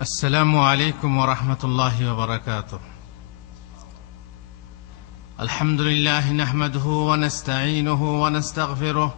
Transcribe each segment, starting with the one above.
السلام عليكم ورحمة الله وبركاته. الحمد لله نحمده ونستعينه ونستغفره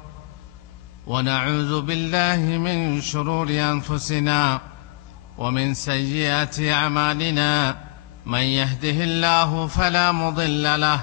ونعوذ بالله من شرور أنفسنا ومن سيئات أعمالنا، من يهده الله فلا مضل له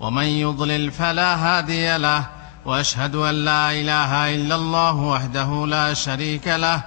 ومن يضلل فلا هادي له، وأشهد أن لا إله إلا الله وحده لا شريك له،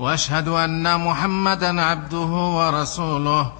وأشهد أن محمدا عبده ورسوله.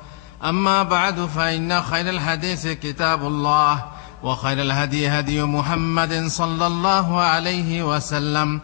أما بعد، فإن خير الحديث كتاب الله، وخير الهدي هدي محمد صلى الله عليه وسلم،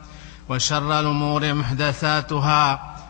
وشر الأمور محدثاتها،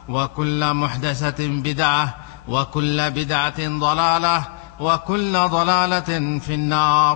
وكل محدثة بدعة، وكل بدعة ضلالة، وكل ضلالة في النار.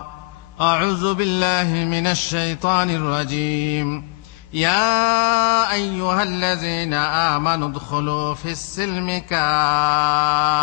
أعوذ بالله من الشيطان الرجيم. يا أيها الذين آمنوا ادخلوا في السلم كافة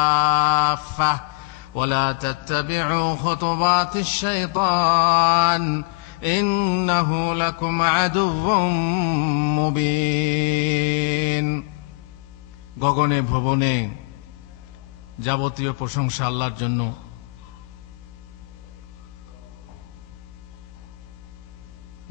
ولا تتبعوا خطوات الشيطان إنه لكم عدو مبين. গগনে ভবনে যাবতীয় প্রশংসা আল্লাহর জন্য।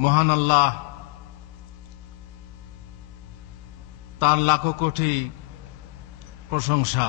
মহান আল্লাহ, তার লাখো কোটি প্রশংসা,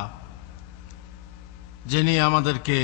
যিনি আমাদেরকে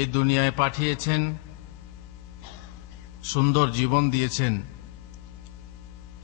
এই দুনিয়ায় পাঠিয়েছেন, সুন্দর জীবন দিয়েছেন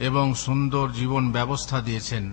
এবং সুন্দর জীবন ব্যবস্থা দিয়েছেন।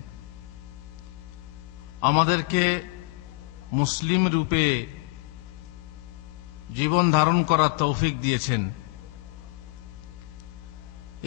আমাদেরকে মুসলিম রূপে জীবন ধারণ করার তৌফিক দিয়েছেন।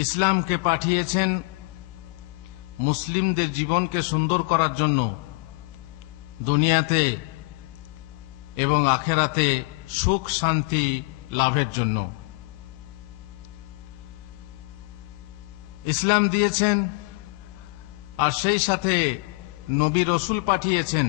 ইসলামকে পাঠিয়েছেন মুসলিমদের জীবনকে সুন্দর করার জন্য, দুনিয়াতে এবং আখেরাতে সুখ শান্তি লাভের জন্য। ইসলাম দিয়েছেন আর সেই সাথে নবী রসুল পাঠিয়েছেন,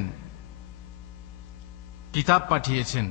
কিতাব পাঠিয়েছেন,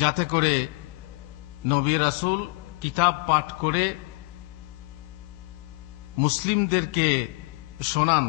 যাতে করে নবী রাসূল কিতাব পাঠ করে মুসলিমদেরকে শোনান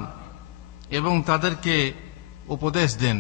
এবং তাদেরকে উপদেশ দেন।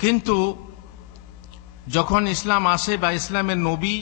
কিন্তু যখন ইসলাম আসে বা ইসলামের নবী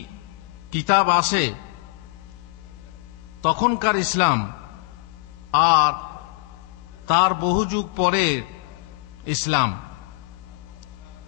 কিতাব আসে, তখনকার ইসলাম আর তার বহু যুগ পরে ইসলাম,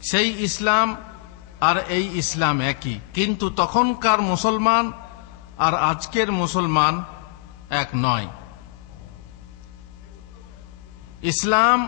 সেই ইসলাম আর এই ইসলাম একই, কিন্তু তখনকার মুসলমান আর আজকের মুসলমান এক নয়। ইসলাম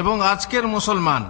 এবং আজকের মুসলমান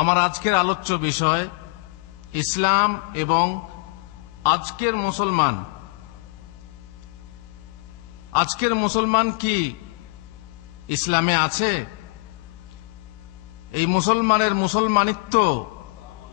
আমার আজকের আলোচ্য বিষয়। ইসলাম এবং আজকের মুসলমান। আজকের মুসলমান কি ইসলামে আছে? এই মুসলমানের মুসলমানিত্ব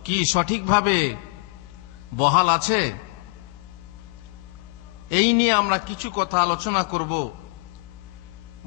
কি সঠিকভাবে বহাল আছে? এই নিয়ে আমরা কিছু কথা আলোচনা করব।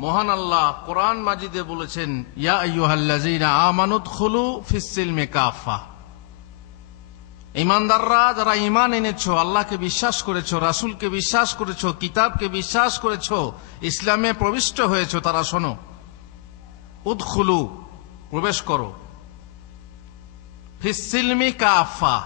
মহান আল্লাহ কোরআন মাজিদে বলেছেন, ইয়া আইয়ুহাল্লাযীনা আমানু উদখুলু ফিস সিলমি কাফা। ঈমানদাররা, যারা ঈমান এনেছো, আল্লাহকে বিশ্বাস করেছো, রাসূলকে বিশ্বাস করেছো, কিতাবকে বিশ্বাস করেছো, ইসলামে প্রবিষ্ট হয়েছো, তারা শোনো। উদখুলু, প্রবেশ করো। ফিস সিলমি কাফা।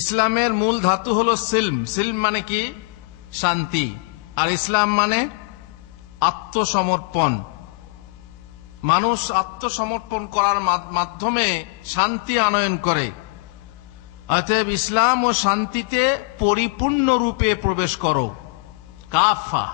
ইসলামের মূল ধাতু হলো সিলম। সিলম মানে কি? শান্তি। আর ইসলাম মানে আত্মসমর্পণ। মানুষ আত্মসমর্পণ করার মাধ্যমে শান্তি আনয়ন করে। অতএব ইসলাম ও শান্তিতে পরিপূর্ণ রূপে প্রবেশ করো। কাফা,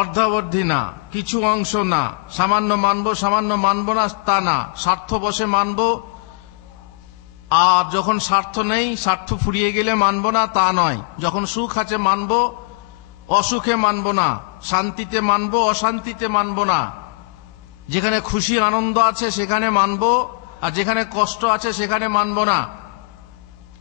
অর্ধাবর্ধি না, কিছু অংশ না, সামান্য মানবো সামান্য মানবো না তা না, স্বার্থ বশে মানবো, আর যখন স্বার্থ নেই, স্বার্থ ফুরিয়ে গেলে মানব না তা নয়। যখন সুখ আছে মানব, অসুখে মানব না, শান্তিতে মানব, অশান্তিতে মানব না। যেখানে খুশি আনন্দ আছে সেখানে মানব, আর যেখানে কষ্ট আছে সেখানে মানব না,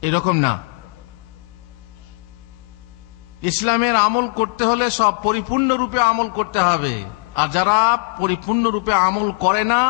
এরকম না। ইসলামের আমল করতে হলে সব পরিপূর্ণ রূপে আমল করতে হবে। আর যারা পরিপূর্ণ রূপে আমল করে না,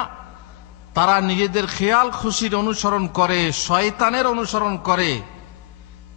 তারা নিজেদের খেয়াল খুশির অনুসরণ করে, শয়তানের অনুসরণ করে।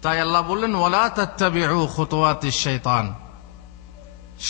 তাই আল্লাহ বললেন ওয়ালা তাত্তাবিউ খুতুওয়াতিশ শাইতান,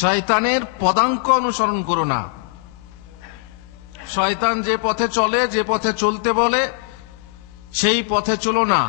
শয়তানের পদাঙ্ক অনুসরণ করো না। শয়তান যে পথে চলে, যে পথে চলতে বলে, সেই পথে চলো না।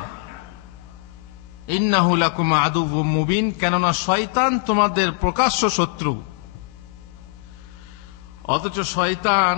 ইন্নাহু লাকুম আদুউম মুবিন, কেননা শয়তান তোমাদের প্রকাশ্য শত্রু। অথচ শয়তান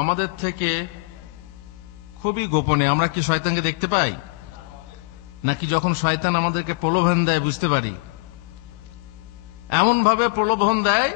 আমাদের থেকে খুবই গোপনে। আমরা কি শয়তানকে দেখতে পাই? নাকি যখন শয়তান আমাদেরকে প্রলোভন দেয় বুঝতে পারি? এমন ভাবে প্রলোভন দেয়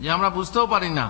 যে আমরা বুঝতেও পারি না।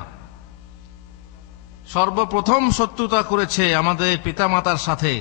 সর্বপ্রথম শত্রুতা করেছে আমাদের পিতামাতার সাথে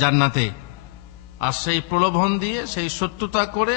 জান্নাতে, আর সেই প্রলোভন দিয়ে, সেই শত্রুতা করে,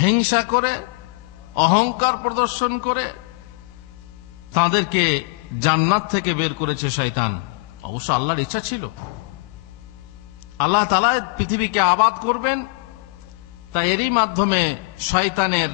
হিংসা করে, অহংকার প্রদর্শন করে তাদেরকে জান্নাত থেকে বের করেছে শয়তান। অবশ্য আল্লাহর ইচ্ছা ছিল আল্লাহ তাআলা পৃথিবীকে আবাদ করবেন, তাই এরই মাধ্যমে শয়তানের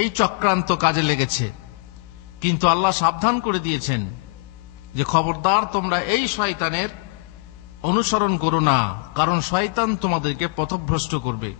এই চক্রান্ত কাজে লেগেছে। কিন্তু আল্লাহ সাবধান করে দিয়েছেন যে খবরদার তোমরা এই শয়তানের অনুসরণ করো না, কারণ শয়তান তোমাদেরকে পথভ্রষ্ট করবে।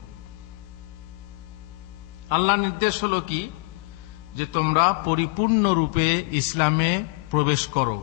আল্লাহ নির্দেশ হলো কি, যে তোমরা পরিপূর্ণরূপে ইসলামে প্রবেশ করো।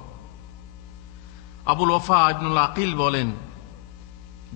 আবুল ওয়াফা ইবনুল আকিল বলেন,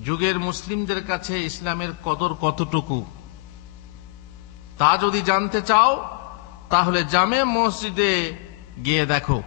যুগের মুসলিমদের কাছে ইসলামের কদর কতটুকু তা যদি জানতে চাও তাহলে জামে মসজিদে গিয়ে দেখো।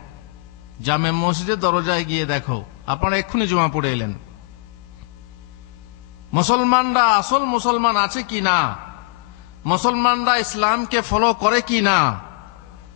জামে মসজিদের দরজায় গিয়ে দেখো। আপনারা এক্ষুনি জুমা পড়ে এলেন, মুসলমানরা আসল মুসলমান আছে কি না, মুসলমানরা ইসলামকে ফলো করে কি না।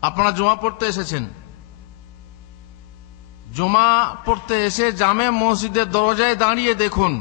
আপনারা জুমা পড়তে এসেছেন, জুমা পড়তে এসে জামে মসজিদের দরজায় দাঁড়িয়ে দেখুন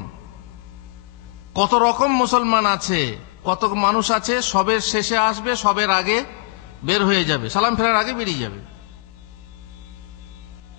কত রকম মুসলমান আছে, কত মানুষ আছে সবের শেষে আসবে, সবের আগে বের হয়ে যাবে, সালাম ফেরার আগে বেরিয়ে যাবে।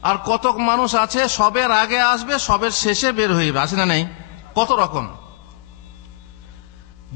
আর কত মানুষ আছে সবের আগে আসবে, সবের শেষে বের হয়ে যাবে। আছে না নেই? কত রকম।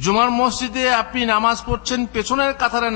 জুমার মসজিদে আপনি নামাজ পড়ছেন, পেছনের কাতারে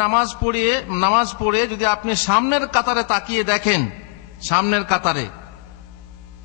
নামাজ পড়ে যদি আপনি সামনের কাতারে তাকিয়ে দেখেন, সামনের কাতারে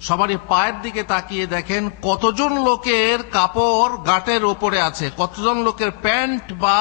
সবারই পায়ের দিকে তাকিয়ে দেখেন কতজন লোকের কাপড় গাঁটের ওপরে আছে, কতজন লোকের প্যান্ট বা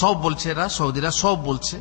সব বলছে এরা, সৌদিরা সব বলছে,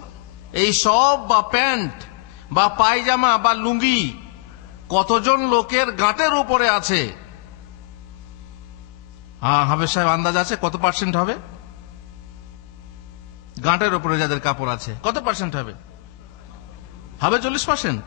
এই সব বা প্যান্ট বা পায়জামা বা লুঙ্গি কতজন লোকের গাঁটের উপরে আছে। হাফেজ সাহেব আন্দাজ আছে কত পার্সেন্ট হবে? গাঁটের উপরে যাদের কাপড় আছে কত পার্সেন্ট হবে? হবে 40%,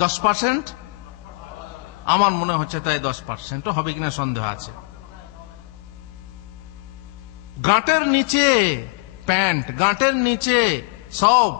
10%? আমার মনে হচ্ছে তাই 10% হবে কিনা সন্দেহ আছে। গাঁটের নিচে প্যান্ট, গাঁটের নিচে সব।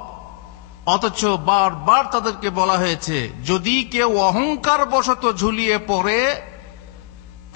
অথচ বারবার তাদেরকে বলা হয়েছে যদি কেউ অহংকার বশত ঝুলিয়ে পড়ে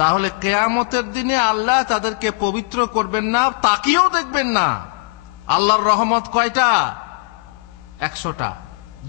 তাহলে কিয়ামতের দিনে আল্লাহ তাদেরকে পবিত্র করবেন না, তাকিয়েও দেখবেন না। আল্লাহর রহমত কয়টা? 100টা।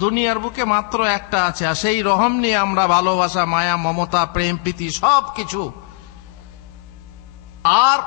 দুনিয়ার বুকে মাত্র একটা আছে, আর সেই রহম নিয়ে আমরা ভালোবাসা, মায়া, মমতা, প্রেম, প্রীতি সবকিছু। আর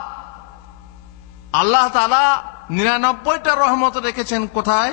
আল্লাহ তাআলা 99টা রহমত রেখেছেন কোথায়?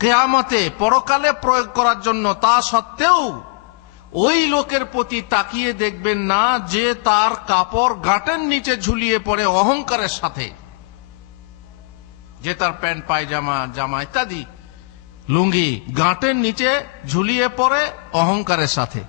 কিয়ামতে, পরকালে প্রয়োগ করার জন্য। তা সত্ত্বেও ওই লোকের প্রতি তাকিয়ে দেখবেন না যে তার কাপড় গাঁটের নিচে ঝুলিয়ে পড়ে অহংকারের সাথে, যে তার প্যান্ট, পায়জামা, জামা ইত্যাদি লুঙ্গি গাঁটের নিচে ঝুলিয়ে পড়ে অহংকারের সাথে।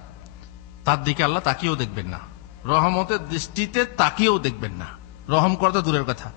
তার দিকে আল্লাহ তাকিয়েও দেখবেন না, রহমতের দৃষ্টিতে তাকিয়েও দেখবেন না। রহম করা তো দূরের কথা।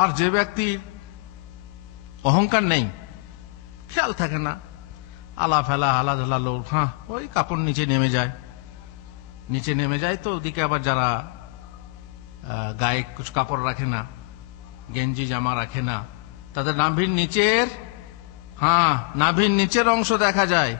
আর যে ব্যক্তির অহংকার নেই, খেয়াল থাকে না, আলা ফেলা আলা ঝালা লোক, ওই কাপড় নিচে নেমে যায়, তো ওদিকে আবার যারা গায়ে কিছু কাপড় রাখে না, গেঞ্জি জামা রাখে না, তাদের নাভির নিচের অংশ দেখা যায়।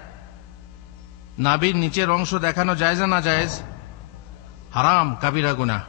নাভির নিচের অংশ দেখানো জায়েজ না জায়েজ? হারাম, কাবিরা গুনাহ।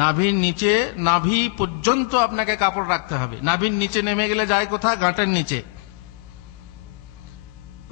নাভির নিচে, নাভি পর্যন্ত আপনাকে কাপড় রাখতে হবে। নাভির নিচে নেমে গেলে যায় কোথায়? গাঁটের নিচে।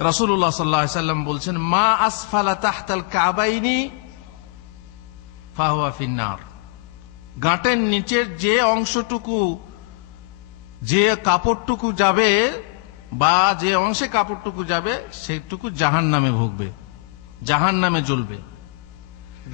রাসূলুল্লাহ সাল্লাল্লাহু আলাইহি ওয়াসাল্লাম বলছেন মা আসফালা তাহতাল কাবাইনি ফাহুয়া ফিন্নার। গাঁটের নিচের যে অংশটুকু, যে কাপড়টুকু যাবে বা যে অংশে কাপড়টুকু যাবে সেইটুকু জাহান্নামে ভুগবে, জাহান্নামে জ্বলবে।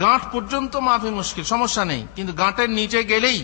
গাঁট পর্যন্ত মাফি মুশকিল, সমস্যা নেই, কিন্তু গাঁটের নিচে গেলেই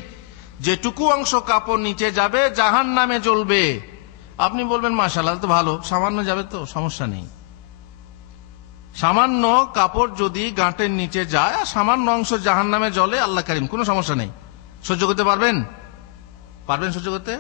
যেটুকু অংশ কাপড় নিচে যাবে জাহান্নামে জ্বলবে। আপনি বলবেন মাশাআল্লাহ তো ভালো, সামান্য যাবে তো সমস্যা নেই। সামান্য কাপড় যদি গাঁটের নিচে যায় আর সামান্য অংশ জাহান্নামে জ্বলে, আল্লাহ কারীম, কোনো সমস্যা নেই। সহ্য করতে পারবেন? পারবেন সহ্য করতে?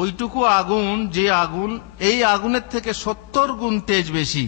ওইটুকু আগুন, যে আগুন এই আগুনের থেকে 70 গুণ তেজ বেশি।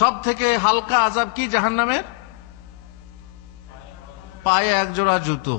সব থেকে হালকা আযাব কি জাহান্নামের? পায়ে এক জোড়া জুতো।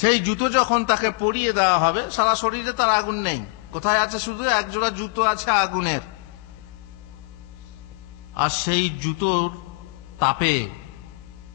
সেই জুতো যখন তাকে পরিয়ে দেওয়া হবে, সারা শরীরে তার আগুন নেই, কোথায় আছে? শুধু এক জোড়া জুতো আছে আগুনের। আর সেই জুতোর তাপে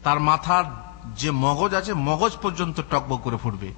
তার মাথার যে মগজ আছে, মগজ পর্যন্ত টকবক করে ফুটবে।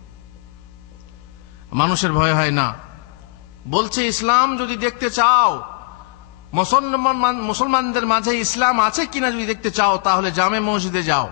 মানুষের ভয় হয় না। বলছে ইসলাম যদি দেখতে চাও, মুসলমানদের মাঝে ইসলাম আছে কিনা যদি দেখতে চাও, তাহলে জামে মসজিদে যাও।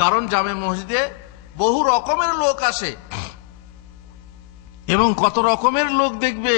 কারণ জামে মসজিদে বহু রকমের লোক আসে এবং কত রকমের লোক দেখবে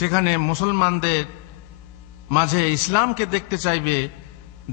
সেখানে মুসলমানদের মাঝে ইসলামকে দেখতে চাইবে।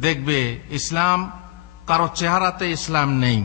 দেখবে ইসলাম, কারো চেহারাতে ইসলাম নেই,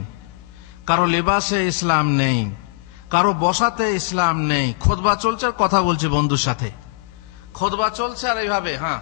কারো লেবাসে ইসলাম নেই, কারো বসাতে ইসলাম নেই। খুতবা চলছে আর কথা বলছে বন্ধুর সাথে, খুতবা চলছে আর এইভাবে, হ্যাঁ,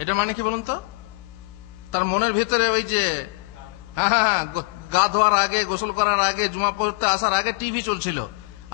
এটা মানে কি বলুন তো? তার মনের ভিতরে ওই যে হ্যাঁ, গা ধোয়ার আগে, গোসল করার আগে, জুমা পড়তে আসার আগে টিভি চলছিল,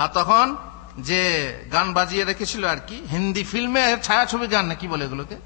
আর তখন যে গান বাজিয়ে রেখেছিল আর কি, হিন্দি ফিল্মের ছায়াছবি গান না কি বলে এগুলোকে,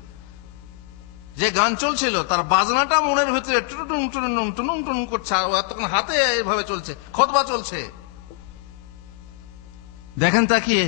যে গান চলছিল তার বাজনাটা মনের ভিতরে টুনুটুন টুনুটুন টুনুটুন করছে, আর তখন হাতে এইভাবে চলছে, খুতবা চলছে। দেখেন তাকিয়ে।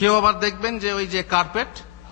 কেউ আবার দেখবেন যে ওই যে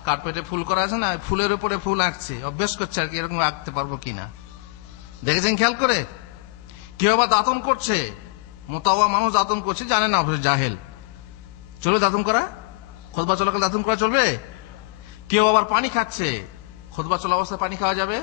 কার্পেটে ফুল করা আছে না, ফুলের উপরে ফুল আঁকছে, অভ্যাস করছে আর কি, এরকম আঁকতে পারবো কিনা, দেখেছেন খেয়াল করে? কেউ আবার দাঁতন করছে, মোতাওয়া মানুষ দাঁতন করছে, জানে না, জাহেল। চলো দাঁতন করা, খুতবা চলাকালে দাঁতন করা চলবে? কেউ আবার পানি খাচ্ছে, খুতবা চলা অবস্থায় পানি খাওয়া যাবে?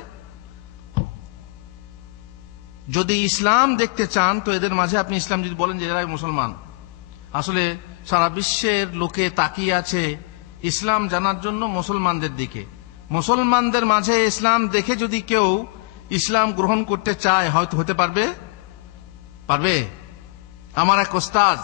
যদি ইসলাম দেখতে চান তো এদের মাঝে আপনি ইসলাম যদি বলেন যে এরাই মুসলমান, আসলে সারা বিশ্বের লোকে তাকিয়ে আছে ইসলাম জানার জন্য মুসলমানদের দিকে। মুসলমানদের মাঝে ইসলাম দেখে যদি কেউ ইসলাম গ্রহণ করতে চায়, হয়তো হতে পারবে। আমার এক ওস্তাদ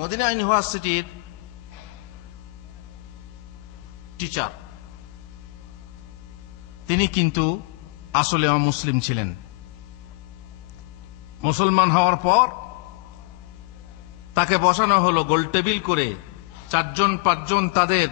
মদিনা ইউনিভার্সিটির টিচার, তিনি কিন্তু আসলে অমুসলিম ছিলেন। মুসলমান হওয়ার পর তাকে বসানো হলো গোল টেবিল করে, 4-5জন তাদের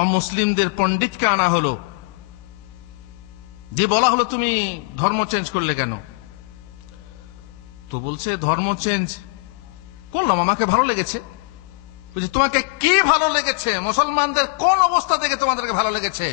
অমুসলিমদের পণ্ডিতকে আনা হলো, যে বলা হলো তুমি ধর্ম চেঞ্জ করলে কেন? তো বলছে ধর্ম চেঞ্জ করলাম, আমাকে ভালো লেগেছে। বলছি তোমাকে কি ভালো লেগেছে? মুসলমানদের কোন অবস্থা থেকে তোমাদেরকে ভালো লেগেছে?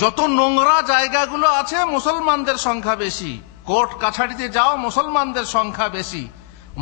যত নোংরা জায়গাগুলো আছে মুসলমানদের সংখ্যা বেশি, কোর্ট কাছারিতে যাও মুসলমানদের সংখ্যা বেশি,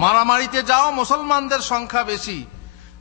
মারামারিতে যাও মুসলমানদের সংখ্যা বেশি,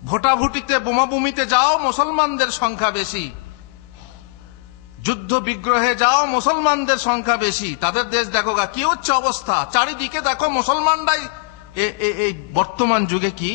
ভোটাভুটিতে বোমাবুমিতে যাও মুসলমানদের সংখ্যা বেশি, যুদ্ধ বিগ্রহে যাও মুসলমানদের সংখ্যা বেশি। তাদের দেশ দেখো গা কি হচ্ছে অবস্থা, চারিদিকে দেখো মুসলমানরাই এই বর্তমান যুগে কি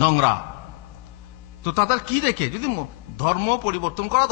নোংরা। তো তাদের কি দেখে, যদি ধর্ম পরিবর্তন করা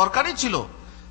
দরকারই ছিল,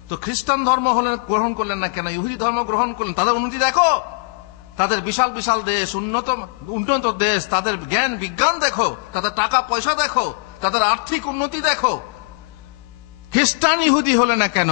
তো খ্রিস্টান ধর্ম গ্রহণ করলেন না কেন? ইহুদি ধর্ম গ্রহণ করলেন। তাদের উন্নতি দেখো, তাদের বিশাল বিশাল দেশ, উন্নত দেশ, তাদের জ্ঞান বিজ্ঞান দেখো, তাদের টাকা পয়সা দেখো, তাদের আর্থিক উন্নতি দেখো। খ্রিস্টান ইহুদি হলে না কেন?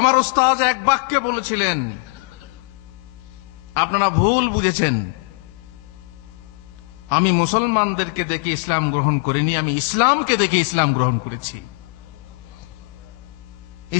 আমার ওস্তাদ এক বাক্যে বলেছিলেন, আপনারা ভুল বুঝেছেন, আমি মুসলমানদেরকে দেখে ইসলাম গ্রহণ করিনি, আমি ইসলামকে দেখে ইসলাম গ্রহণ করেছি।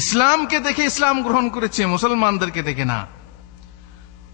ইসলামকে দেখে ইসলাম গ্রহণ করেছে, মুসলমানদেরকে দেখে না।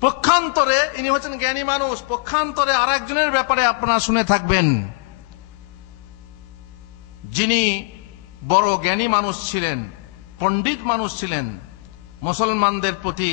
পক্ষান্তরে ইনি হচ্ছেন জ্ঞানী মানুষ। পক্ষান্তরে আর একজনের ব্যাপারে আপনারা শুনে থাকবেন, যিনি বড় জ্ঞানী মানুষ ছিলেন, পণ্ডিত মানুষ ছিলেন, মুসলমানদের প্রতি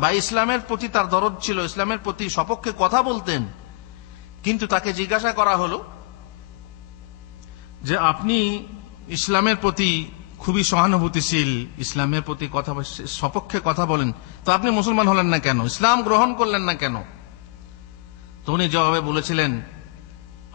বা ইসলামের প্রতি তার দরদ ছিল, ইসলামের প্রতি সপক্ষে কথা বলতেন। কিন্তু তাকে জিজ্ঞাসা করা হলো যে আপনি ইসলামের প্রতি খুবই সহানুভূতিশীল, ইসলামের প্রতি কথা সপক্ষে কথা বলেন, তো আপনি মুসলমান হলেন না কেন, ইসলাম গ্রহণ করলেন না কেন? তো উনি জবাবে বলেছিলেন,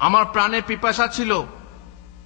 আমার প্রাণে পিপাসা ছিল,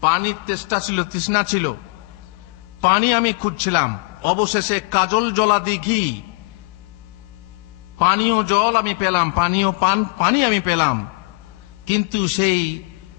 পানির তেষ্টা ছিল, তৃষ্ণা ছিল, পানি আমি খুঁজছিলাম, অবশেষে কাজল জলা দিঘি, পানীয় জল আমি পেলাম, পানি আমি পেলাম, কিন্তু সেই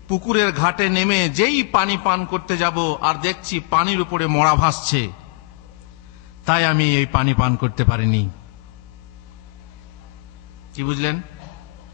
পুকুরের ঘাটে নেমে যেই পানি পান করতে যাব আর দেখছি পানির উপরে মরা ভাসছে, তাই আমি এই পানি পান করতে পারিনি। কি বুঝলেন?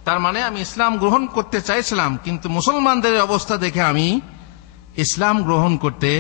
তার মানে আমি ইসলাম গ্রহণ করতে চাইছিলাম, কিন্তু মুসলমানদের অবস্থা দেখে আমি ইসলাম গ্রহণ করতে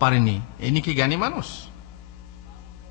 পারিনি। ইনি কি জ্ঞানী মানুষ?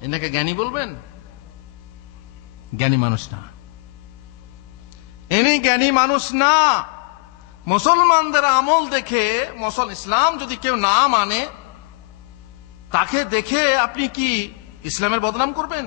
এনাকে জ্ঞানী বলবেন? জ্ঞানী মানুষ না, ইনি জ্ঞানী মানুষ না। মুসলমানদের আমল দেখে, ইসলাম যদি কেউ না মানে, তাকে দেখে আপনি কি ইসলামের বদনাম করবেন?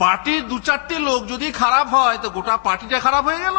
পার্টির দু চারটি লোক যদি খারাপ হয় তো গোটা পার্টিটা খারাপ হয়ে গেল।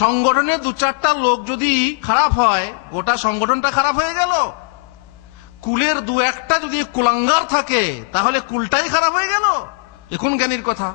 সংগঠনের দু চারটা লোক যদি খারাপ হয় গোটা সংগঠনটা খারাপ হয়ে গেল। কুলের দু একটা যদি কুলাঙ্গার থাকে তাহলে কুলটাই খারাপ হয়ে গেল। এখন জ্ঞানীর কথা,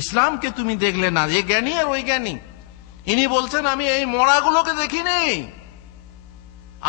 ইসলামকে তুমি দেখলে না, এ জ্ঞানী আর ওই জ্ঞানী। ইনি বলছেন আমি এই মরাগুলোকে দেখিনি,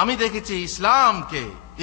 আমি দেখেছি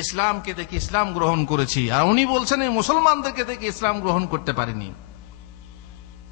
ইসলামকে দেখে ইসলাম গ্রহণ করেছি। আর উনি বলছেন এই মুসলমানদেরকে দেখে ইসলাম গ্রহণ করতে পারিনি।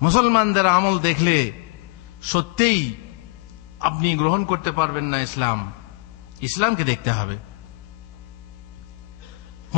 মুসলমানদের আমল দেখলে সত্যিই আপনি গ্রহণ করতে পারবেন না ইসলামকে দেখতে হবে।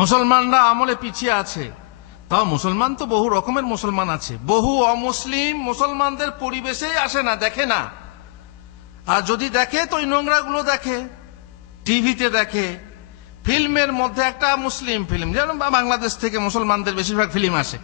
মুসলমানরা আমলে পিছিয়ে আছে, তাও মুসলমান তো বহু রকমের মুসলমান আছে। বহু অমুসলিম মুসলমানদের পরিবেশেই আসে না, দেখে না। আর যদি দেখে তো ওই নোংরাগুলো দেখে, টিভিতে দেখে। ফিল্মের মধ্যে একটা মুসলিম ফিল্ম, যেমন বাংলাদেশ থেকে মুসলমানদের বেশিরভাগ ফিল্ম আসে,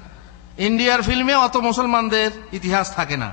ইন্ডিয়ার ফিল্মে অত মুসলমানদের ইতিহাস থাকে না।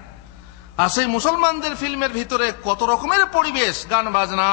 আর সেই মুসলমানদের ফিল্মের ভিতরে কত রকমের পরিবেশ, গান বাজনা,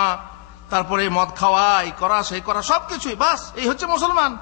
তারপরে মদ খাওয়া, এই করা সেই করা, সবকিছুই। বাস এই হচ্ছে মুসলমান।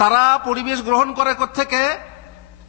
তারা পরিবেশ গ্রহণ করে থেকে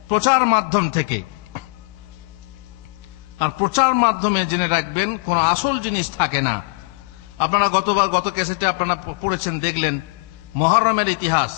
প্রচার মাধ্যম থেকে। আর প্রচার মাধ্যমে জেনে রাখবেন কোন আসল জিনিস থাকে না। আপনারা গত ক্যাসেটে আপনারা পড়েছেন, দেখলেন মুহররমের ইতিহাস।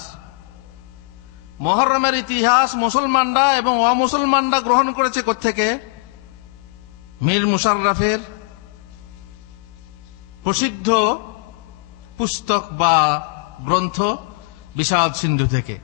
মুহররমের ইতিহাস মুসলমানরা এবং অমুসলমানরা গ্রহণ করেছে থেকে? মীর মুশাররফের প্রসিদ্ধ পুস্তক বা গ্রন্থ বিষাদ সিন্ধু থেকে।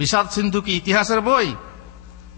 বিষাদ সিন্ধু কি ইতিহাসের বই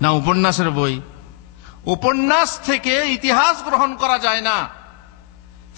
না উপন্যাসের বই? উপন্যাস থেকে ইতিহাস গ্রহণ করা যায় না,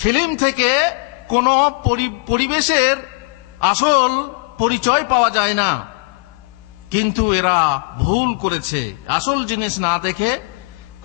ফিল্ম থেকে কোন পরিবেশের আসল পরিচয় পাওয়া যায় না। কিন্তু এরা ভুল করেছে, আসল জিনিস না দেখে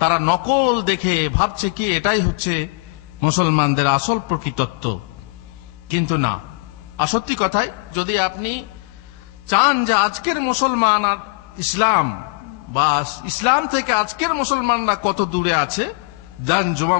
তারা নকল দেখে ভাবছে কি এটাই হচ্ছে মুসলমানদের আসল প্রকৃতত্ব। কিন্তু না, সত্যি কথাই, যদি আপনি চান যে আজকের মুসলমান আর ইসলাম বা ইসলাম থেকে আজকের মুসলমানরা কত দূরে আছে, যান জুমা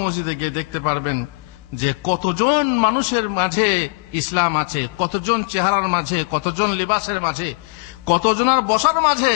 মসজিদে গিয়ে দেখতে পারবেন যে কতজন মানুষের মাঝে ইসলাম আছে, কতজন চেহারার মাঝে, কতজন লিবাসের মাঝে, কতজনের বসার মাঝে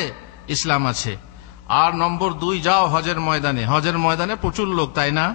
ইসলাম আছে। আর নম্বর 2, যাও হজের ময়দানে প্রচুর লোক, তাই না?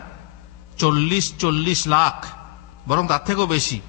40 লাখ, বরং তার থেকেও বেশি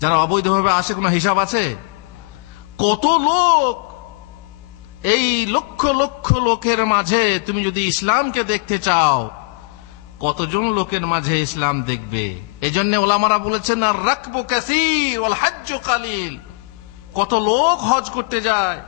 যারা অবৈধভাবে আসে, কোনো হিসাব আছে? কত লোক! এই লক্ষ লক্ষ লোকের মাঝে তুমি যদি ইসলামকে দেখতে চাও, কতজন লোকের মাঝে ইসলাম দেখবে? এজন্য ওলামারা বলেছেন আর রাকবু কাসীর ওয়াল হজ্জু কালিল। কত লোক হজ করতে যায়,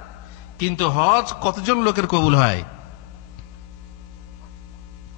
কিন্তু হজ কতজন লোকের কবুল হয়?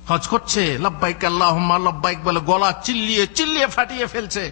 হজ করছে লব্বাইক আল্লাহুম্মা লব্বাইক বলে গলা চিল্লিয়ে চিল্লিয়ে ফাটিয়ে ফেলছে,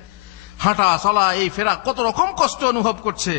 হাঁটা চলা এই ফেরা কত রকম কষ্ট অনুভব করছে,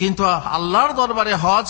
কিন্তু আল্লাহর দরবারে হজ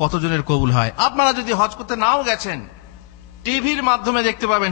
কতজনের কবুল হয়? আপনারা যদি হজ করতে নাও গেছেন, টিভির মাধ্যমে দেখতে পাবেন,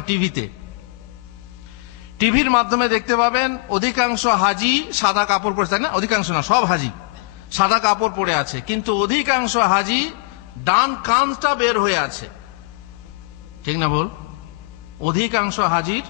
টিভির মাধ্যমে দেখতে পাবেন অধিকাংশ হাজি সাদা কাপড় পরে, তাই না? অধিকাংশ না, সব হাজি সাদা কাপড় পরে আছে, কিন্তু অধিকাংশ হাজি ডান কাঁধটা বের হয়ে আছে, ঠিক না বল? অধিকাংশ হাজির,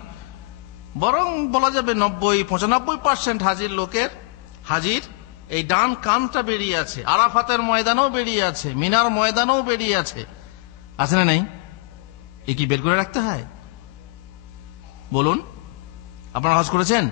বরং বলা যাবে 90-95% হাজির এই ডান কানটা বেরিয়ে আছে। আরাফাতের ময়দানেও বেরিয়ে আছে, মিনার ময়দানেও বেরিয়ে আছে না? নেই? এ কি বের করে রাখতে হয়? বলুন, আপনারা হজ করেছেন?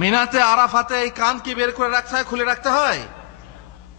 মিনাতে আরাফাতে এই কান কি বের করে রাখতে হয়, খুলে রাখতে হয়?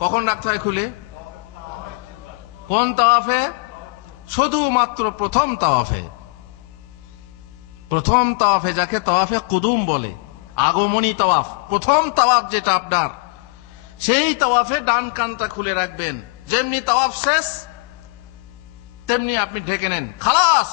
কখন রাখতে হয় খুলে? কোন তাওয়াফে? শুধুমাত্র প্রথম তাওয়াফে। প্রথম তাওয়াফে, যাকে তাওয়াফে কুদুম বলে, আগমনী তাওয়াফ, প্রথম তাওয়াফ যেটা আপনার, সেই তাওয়াফে ডান কানটা খুলে রাখবেন। যেমনি তাওয়াফ শেষ তেমনি আপনি ঢেকে নেন, খালাস,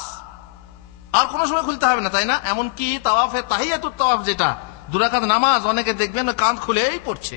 আর কোনো সময় খুলতে হবে না, তাই না? এমনকি তাওয়াফে তাহিয়াতুত তাওয়াফ যেটা, 2 রাকাত নামাজ, অনেকে দেখবেন কান খুলেই পড়ছে।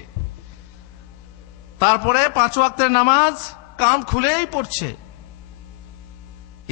তারপরে 5 ওয়াক্তের নামাজ কান খুলেই পড়ছে।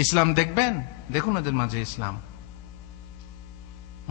ইসলাম দেখবেন, দেখুন এদের মাঝে ইসলাম।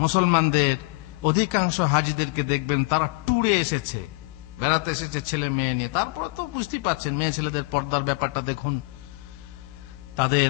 মুসলমানদের অধিকাংশ হাজিদেরকে দেখবেন তারা ট্যুরে এসেছে, বেড়াতে এসেছে ছেলে মেয়ে নিয়ে। তারপরে তো বুঝতেই পারছেন, মেয়ে ছেলেদের পর্দার ব্যাপারটা দেখুন, তাদের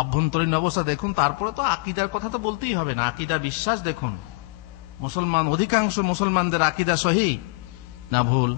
আভ্যন্তরীণ অবস্থা দেখুন। তারপরে তো আকীদার কথা তো বলতেই হবে না, আকীদা বিশ্বাস দেখুন। মুসলমান, অধিকাংশ মুসলমানদের আকীদা সহি না ভুল?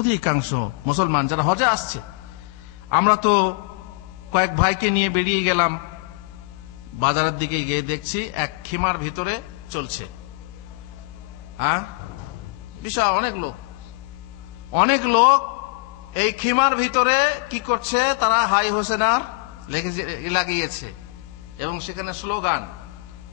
অধিকাংশ মুসলমান যারা হজে আসছে, আমরা তো কয়েক ভাইকে নিয়ে বেরিয়ে গেলাম, বাজারের দিকে গিয়ে দেখছি এক খিমার ভিতরে চলছে, বিশাল অনেক লোক এই খিমার ভিতরে কি করছে, তারা হাই হোসেনার লাগিয়েছে এবং সেখানে স্লোগান,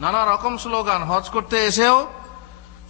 নানা রকম স্লোগান, হজ করতে এসেও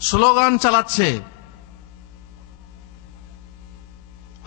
স্লোগান চালাচ্ছে।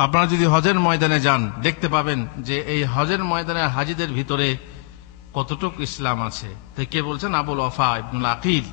আপনারা যদি হজের ময়দানে যান দেখতে পাবেন যে এই হজের ময়দানে হাজিদের ভিতরে কতটুকু ইসলাম আছে। কে বলছেন? আবুল ওয়াফা ইবনুল আকিল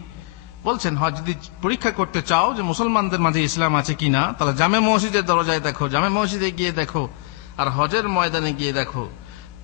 বলছেন, হজ যদি পরীক্ষা করতে চাও যে মুসলমানদের মাঝে ইসলাম আছে কিনা, তাহলে জামে মসজিদের দরজায় দেখো, জামে মসজিদে গিয়ে দেখো, আর হজের ময়দানে গিয়ে দেখো।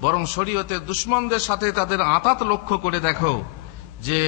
বরং শরীয়তের দুশ্মনদের সাথে তাদের আঁতাত লক্ষ্য করে দেখো যে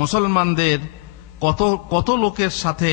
মুসলমানদের কত লোকের সাথে,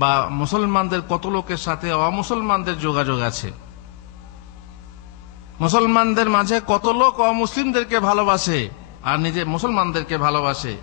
বা মুসলমানদের কত লোকের সাথে অমুসলমানদের যোগাযোগ আছে। মুসলমানদের মাঝে কত লোক অমুসলিমদেরকে ভালোবাসে আর নিজে মুসলমানদেরকে ভালোবাসে।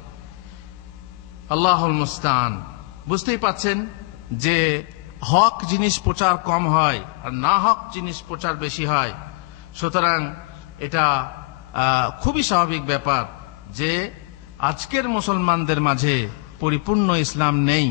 আল্লাহুল মুস্তান। বুঝতেই পাচ্ছেন যে হক জিনিস প্রচার কম হয় আর না হক জিনিস প্রচার বেশি হয়। সুতরাং এটা খুবই স্বাভাবিক ব্যাপার যে আজকের মুসলমানদের মাঝে পরিপূর্ণ ইসলাম নেই।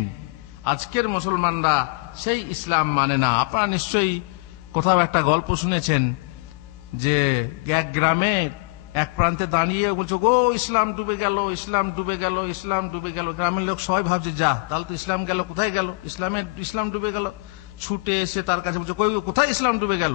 আজকের মুসলমানরা সেই ইসলাম মানে না। আপনারা নিশ্চয়ই কোথাও একটা গল্প শুনেছেন যে এক গ্রামে এক প্রান্তে দাঁড়িয়ে বলছে, গো ইসলাম ডুবে গেল, ইসলাম ডুবে গেল, ইসলাম ডুবে গেল। গ্রামের লোক সবাই ভাবছে, যা তাহলে তো ইসলাম গেল, কোথায় গেল? ইসলাম ডুবে গেল। ছুটে এসে তার কাছে বলছে, কোথায় ইসলাম ডুবে গেল?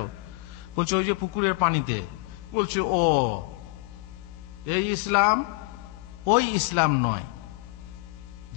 বলছে, ওই যে পুকুরের পানিতে। বলছে, ও এই ইসলাম ওই ইসলাম নয়,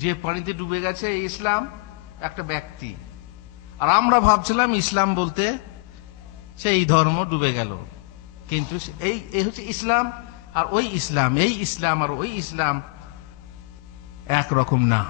যে পানিতে ডুবে গেছে এই ইসলাম একটা ব্যক্তি। আর আমরা ভাবছিলাম ইসলাম বলতে সেই ধর্ম ডুবে গেল। কিন্তু এই হচ্ছে ইসলাম আর ওই ইসলাম, এই ইসলাম আর ওই ইসলাম একরকম না।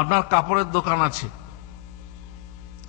আপনার কাপড়ের দোকান আছে,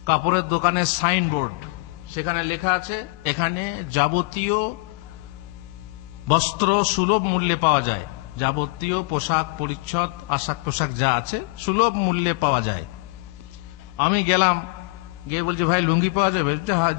কাপড়ের দোকানের সাইনবোর্ড, সেখানে লেখা আছে এখানে যাবতীয় বস্ত্র সুলভ মূল্যে পাওয়া যায়, যাবতীয় পোশাক পরিচ্ছদ আশাক পোশাক যা আছে সুলভ মূল্যে পাওয়া যায়। আমি গেলাম, গিয়ে বলছি, ভাই লুঙ্গি পাওয়া যাবে?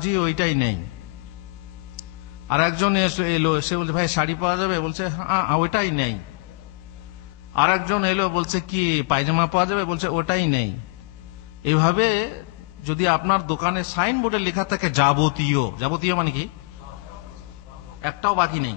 জি ওইটাই নেই। আর একজন এলো, সে বলছে, ভাই শাড়ি পাওয়া যাবে? বলছে, হ্যাঁ ওইটাই নেই। আর একজন এলো, বলছে, কি পায়জামা পাওয়া যাবে? বলছে, ওটাই নেই। এইভাবে যদি আপনার দোকানে সাইনবোর্ডে লেখা থাকে যাবতীয়, যাবতীয় মানে কি একটাও বাকি নেই,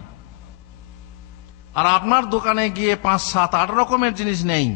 আর আপনার দোকানে গিয়ে 5, 7, 8 রকমের জিনিস নেই,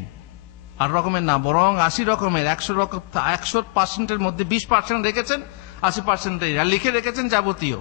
8 রকমের না বরং 80 রকমের, 100% মধ্যে 20% রেখেছেন, 80% লিখে রেখেছেন যাবতীয়।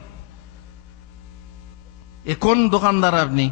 এ কোন দোকানদার আপনি?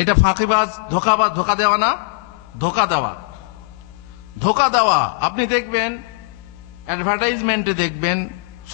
এটা ফাঁকিবাজ, ধোকাবাজ, ধোকা দেওয়া না, ধোকা দেওয়া, ধোকা দেওয়া। আপনি দেখবেন অ্যাডভার্টাইজমেন্টে দেখবেন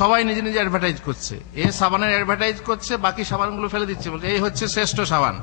সবাই নিজে নিজে অ্যাডভার্টাইজ করছে, এ সাবানের অ্যাডভার্টাইজ করছে, বাকি সাবানগুলো ফেলে দিচ্ছে, বলছে এই হচ্ছে শ্রেষ্ঠ সাবান,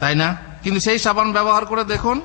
তাই না? কিন্তু সেই সাবান ব্যবহার করে দেখুন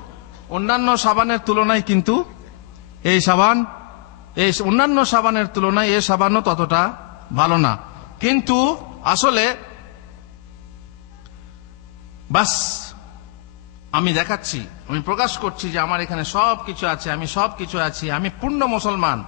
অন্যান্য সাবানের তুলনায় কিন্তু এই সাবান, এই অন্যান্য সাবানের তুলনায় এই সাবানও ততটা ভালো না। কিন্তু আসলে বাস আমি দেখাচ্ছি, আমি প্রকাশ করছি যে আমার এখানে সব কিছু আছে, আমি সব কিছু আছি, আমি পূর্ণ মুসলমান,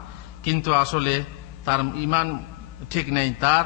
কিন্তু আসলে তার ইমান ঠিক নেই, তার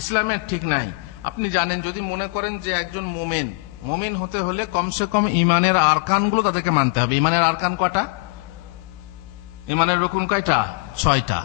ইসলামের ঠিক নাই। আপনি জানেন, যদি মনে করেন যে একজন মোমেন হতে হলে কমসে কম ইমানের আরকানগুলো তাদেরকে মানতে হবে। ইমানের আরকান কয়টা? ইমানের রকুন কয়টা? 6টা।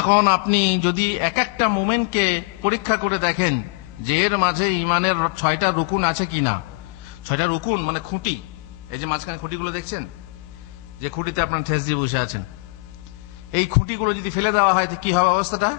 এখন আপনি যদি এক একটা মোমেনকে পরীক্ষা করে দেখেন যে এর মাঝে ইমানের 6টা রকুন আছে কিনা। 6টা রকুন মানে খুঁটি, এই যে মাঝখানে খুঁটিগুলো দেখছেন, যে খুঁটিতে আপনার ঠেস দিয়ে বসে আছেন, এই খুঁটিগুলো যদি ফেলে দেওয়া হয় তো কি হবে অবস্থাটা?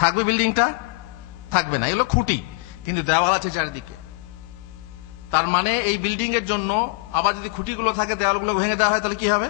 থাকবে বিল্ডিংটা? থাকবে না। এগুলো খুঁটি, কিন্তু দেওয়াল আছে চারিদিকে। তার মানে এই বিল্ডিং এর জন্য আবার যদি খুঁটিগুলো থাকে, দেওয়ালগুলো ভেঙে দেওয়া হয়, তাহলে কি হবে?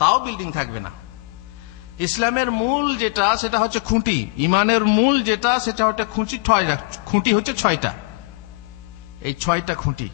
তাও বিল্ডিং থাকবে না। ইসলামের মূল যেটা সেটা হচ্ছে খুঁটি, ইমানের মূল যেটা সেটা হচ্ছে খুঁটি হচ্ছে 6টা। এই 6টা খুঁটি।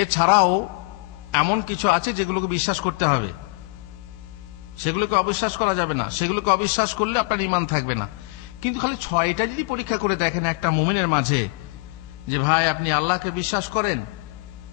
এছাড়াও এমন কিছু আছে যেগুলোকে বিশ্বাস করতে হবে, সেগুলোকে অবিশ্বাস করা যাবে না। সেগুলোকে অবিশ্বাস করলে আপনার ইমান থাকবে না। কিন্তু খালি 6টা যদি পরীক্ষা করে দেখেন একটা মুমিনের মাঝে, যে ভাই আপনি আল্লাহকে বিশ্বাস করেন,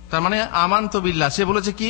তার মানে আমান্ত বিল্লাহ, সে বলেছে কি?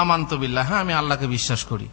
আমান্ত বিল্লাহ, হ্যাঁ আমি আল্লাহকে বিশ্বাস করি।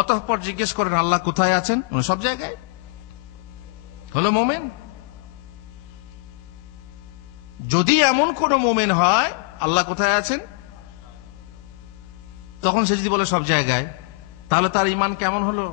অতঃপর জিজ্ঞেস করেন আল্লাহ কোথায় আছেন? সব জায়গায়, হলো মোমেন। যদি এমন কোন মোমেন হয় আল্লাহ কোথায় আছেন, তখন সে যদি বলে সব জায়গায়, তাহলে তার ইমান কেমন হলো?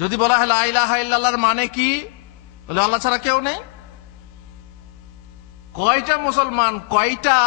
যদি বলা হয় লা ইলাহা ইল্লাল্লাহর মানে কি? বলে আল্লাহ ছাড়া কেউ নেই। কয়টা মুসলমান, কয়টা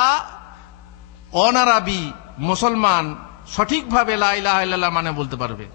অনারাবি মুসলমান সঠিকভাবে লা ইলাহা ইল্লাল্লাহ মানে বলতে পারবে?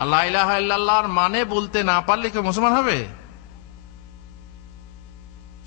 আর লা ইলাহা ইল্লাল্লাহর মানে বলতে না পারলে কেউ মুসলমান হবে?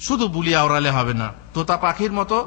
শুধু বুলিয়া ওড়ালে হবে না, তোতা পাখির মতো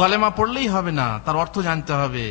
কলেমা পড়লেই হবে না, তার অর্থ জানতে হবে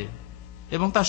এবং তার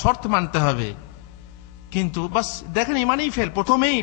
শর্ত মানতে হবে। কিন্তু বাস দেখেন ইমানেই ফেল,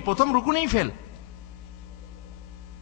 প্রথম রুকুনেই ফেল।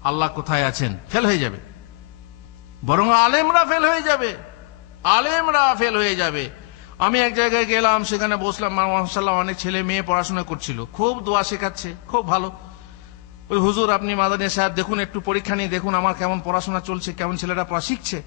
আল্লাহ কোথায় আছেন ফেল হয়ে যাবে, বরং আলেমরা ফেল হয়ে যাবে। আমি এক জায়গায় গেলাম, সেখানে বসলাম, মাশাআল্লাহ অনেক ছেলে মেয়ে পড়াশোনা করছিল, খুব দোয়া শেখাচ্ছে, খুব ভালো। ওই হুজুর আপনি মাদানী সাহেব দেখুন, একটু পরীক্ষা নিয়ে দেখুন আমার কেমন পড়াশোনা চলছে, কেমন ছেলেরা পড়া শিখছে।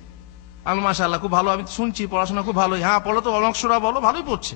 আমি মাশাআল্লাহ খুব ভালো, আমি শুনছি পড়াশোনা খুব ভালোই। হ্যাঁ বলো তো, অলক্ষরা বলো, ভালোই পড়ছে।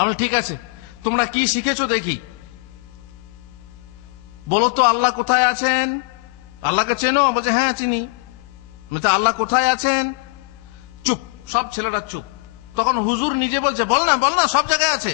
আমি ঠিক আছে, তোমরা কি শিখেছো দেখি, বলো তো আল্লাহ কোথায় আছেন? আল্লাহকে চেনো? বলছে হ্যাঁ চিনি। আল্লাহ কোথায় আছেন? চুপ, সব ছেলেরা চুপ। তখন হুজুর নিজে বলছে বল না সব জায়গায় আছে।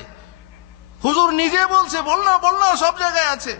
হুজুর নিজে বলছে বল না সব জায়গায় আছে।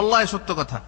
আল্লাহ সত্য কথা।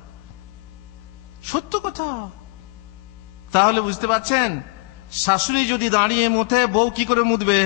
তাহলে বুঝতে পারছেন, শাশুড়ি যদি দাঁড়িয়ে মুতে, বউ কি করে মুতবে?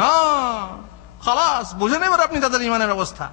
হ্যাঁ খালাস, বুঝে নেবেন আপনি তাদের ইমানের অবস্থা।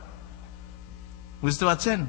বুঝতে পারছেন?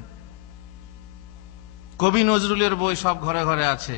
কবি নজরুলের বই সব ঘরে ঘরে আছে।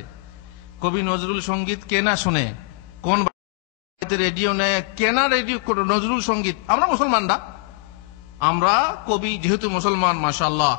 কবি নজরুল সঙ্গীত কে না শোনে? কোন রেডিও নেয়? কেনা রেডিও নজরুল সঙ্গীত। আমরা মুসলমানরা, আমরা কবি যেহেতু মুসলমান মাশাআল্লাহ,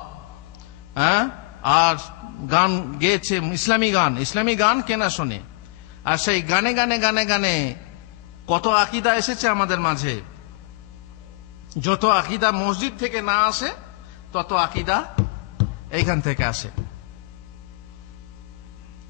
হ্যাঁ, আর গান গেয়েছে ইসলামী গান কেনা শোনে। আর সেই গানে কত আকীদা এসেছে আমাদের মাঝে। যত আকীদা মসজিদ থেকে না আসে, তত আকীদা এইখান থেকে আসে।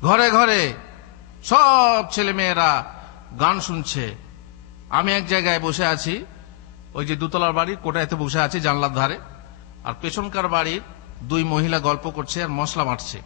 ঘরে ঘরে সব ছেলে মেয়েরা গান শুনছে। আমি এক জায়গায় বসে আছি, ওই যে দুতলার বাড়ির কোটায়তে বসে আছি জানলার ধারে, আর পেছনকার বাড়ির দুই মহিলা গল্প করছে আর মশলা বাটছে।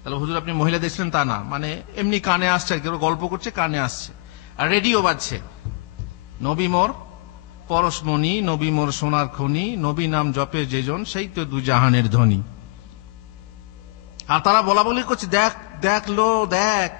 তাহলে হুজুর আপনি মহিলা দেখছিলেন তা না, মানে এমনি কানে আসছে, কেউ গল্প করছে কানে আসছে, আর রেডিও বাজছে, নবী মোর পরশমণি, নবী মোর সোনার খনি, নবী নাম জপে যেজন সেই তো দু জাহানের ধনী। আর তারা বলা বলি করছে, দেখ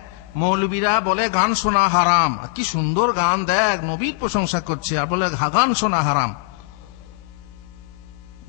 মৌলবীরা বলে গান শোনা হারাম। কি সুন্দর গান, দেখ নবীর প্রশংসা করছে, আর বলে গান শোনা হারাম,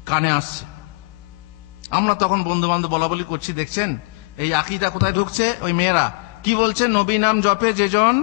কানে আসছে। আমরা তখন বন্ধু বান্ধব বলা বলি করছি, দেখছেন এই আকীদা কোথায় ঢুকছে? ওই মেয়েরা কি বলছে, নবী নাম জপে যেজন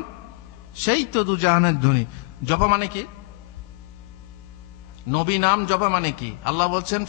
সেই তো দু জাহানের ধনী। জপা মানে কি? নবী নাম জপা মানে কি? আল্লাহ বলছেন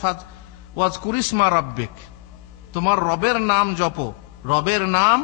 ওয়াজকুর ইসমা রাব্বিক, তোমার রবের নাম জপো, রবের নাম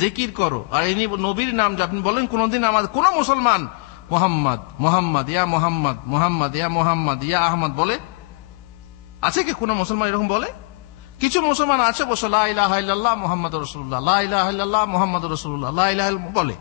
জিকির করো। আর এই নবীর নাম আপনি বলেন কোনদিন আমাদের কোন মুসলমান মোহাম্মদ ইয়া মোহাম্মদ ইয়া আহমদ বলে? আছে কি কোন মুসলমান এরকম বলে? কিছু মুসলমান আছে বসে লা ইলাহা ইল্লাল্লাহ মুহাম্মাদুর রাসূলুল্লাহ, লা ইলাহা ইল্লাল্লাহ মুহাম্মাদুর রাসূলুল্লাহ, লা ইলাহা বলে।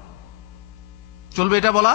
চলবে এটা বলা?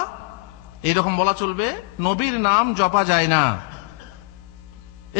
এইরকম বলা চলবে, নবীর নাম জপা যায় না।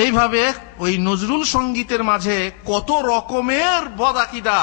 এইভাবে ওই নজরুল সঙ্গীতের মাঝে কত রকমের বদ আকিদা,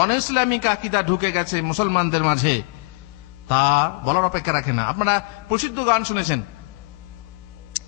অন ইসলামিক আকিদা ঢুকে গেছে মুসলমানদের মাঝে, তা বলার অপেক্ষা রাখে না। আপনারা প্রসিদ্ধ গান শুনেছেন,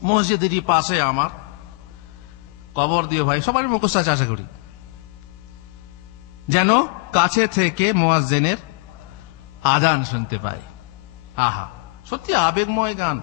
মসজিদেরই পাশে আমার কবর দিও ভাই, সবারই মুখস্থ আছে আশা করি, যেন কাছে থেকে মুয়াজ্জিনের আজান শুনতে পাই। আহা, সত্যি আবেগময় গান।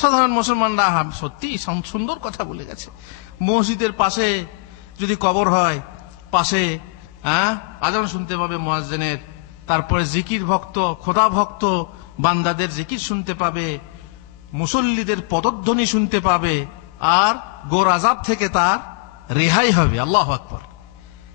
সাধারণ মুসলমানরা আহা সত্যি সুন্দর কথা বলে গেছে। মসজিদের পাশে যদি কবর হয়, পাশে আজান শুনতে পাবে মুয়াজ্জিনের, তারপরে জিকির ভক্ত, খোদা ভক্ত বান্দাদের জিকির শুনতে পাবে, মুসল্লিদের পদধ্বনি শুনতে পাবে, আর গোর আযাব থেকে তার রেহাই হবে। আল্লাহু আকবার,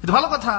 এটা ভালো কথা।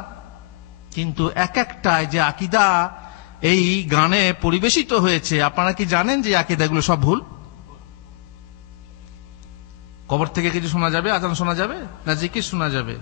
কিন্তু এক একটায় যে আকীদা এই গানে পরিবেশিত হয়েছে, আপনারা কি জানেন যে আকীদাগুলো সব ভুল? কবর থেকে কিছু শোনা যাবে, আজান শোনা যাবে না, জিকির শোনা যাবে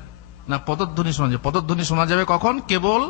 না, পদধ্বনি শোনা যাবে? পদধ্বনি শোনা যাবে কখন? কেবল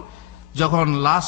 যখন লাশ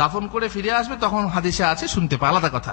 দাফন করে ফিরে আসবে তখন হাদিসে আছে শুনতে পায়, আলাদা কথা।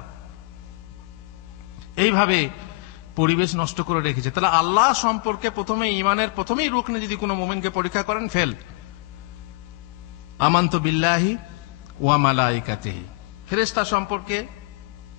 এইভাবে পরিবেশ নষ্ট করে রেখেছে। তাহলে আল্লাহ সম্পর্কে প্রথমে ইমানের প্রথমেই রুকনে যদি কোনো মুমিনকে পরীক্ষা করেন, ফেল। আমানতু বিল্লাহি ওয়া মালাইকাতিহি। ফেরেশতা সম্পর্কে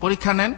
পরীক্ষা নেন,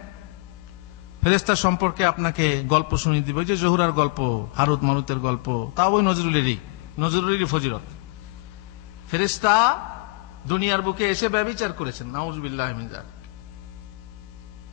ফেরেশতা সম্পর্কে আপনাকে গল্প শুনিয়ে দিবে, যে জোহরার গল্প, হারুত মারুতের গল্প, তাও ওই নজরুলেরই ফজিলত। ফেরেশতা দুনিয়ার বুকে এসে ব্যভিচার করেছেন, নাউযুবিল্লাহি মিন যালিক।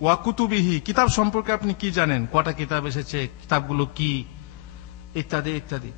ওয়া কুতুবিহি, কিতাব সম্পর্কে আপনি কি জানেন, কটা কিতাব এসেছে, কিতাবগুলো কি, ইত্যাদি ইত্যাদি।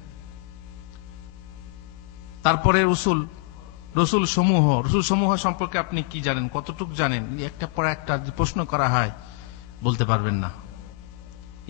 তারপরে রসুল সমূহ সম্পর্কে আপনি কি জানেন, কতটুক জানেন, একটা পর একটা প্রশ্ন করা হয় বলতে পারবেন না।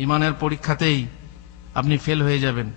ইমানের পরীক্ষাতেই আপনি ফেল হয়ে যাবেন।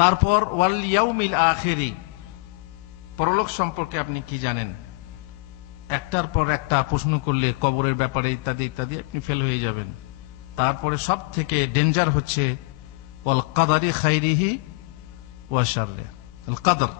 তারপর ওয়াল ইয়াউমিল আখিরি, পরলোক সম্পর্কে আপনি কি জানেন, একটার পর একটা প্রশ্ন করলে কবরের ব্যাপারে ইত্যাদি ইত্যাদি আপনি ফেল হয়ে যাবেন। তারপরে সব থেকে ডেঞ্জার হচ্ছে ওয়াল কাদারি খাইরিহি ওয়া শাররি, আল কাদর,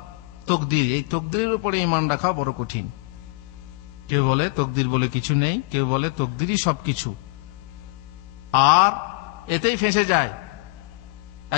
তকদির। এই তকদিরের উপরে ঈমান রাখা বড় কঠিন। কেউ বলে তকদির বলে কিছু নেই, কেউ বলে তকদিরই সবকিছু, আর এতেই ফেঁসে যায়।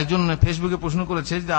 একজন ফেসবুকে প্রশ্ন করেছে যে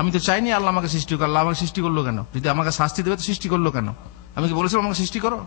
আমি তো চাইনি আল্লাহ আমাকে সৃষ্টি করলো, আল্লাহ আমাকে সৃষ্টি করলো কেন? যদি আমাকে শাস্তি দেবে তো সৃষ্টি করলো কেন? আমি কি বলেছিলাম আমাকে সৃষ্টি করো?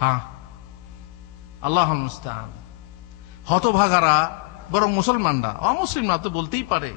হ্যাঁ, আল্লাহুল মুস্তাআন। হতভাগারা বরং মুসলমানরা, অমুসলিমরা তো বলতেই পারে,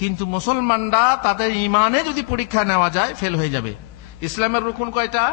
কিন্তু মুসলমানরা তাদের ইমানে যদি পরীক্ষা নেওয়া যায় ফেল হয়ে যাবে। ইসলামের রুকুন কয়টা?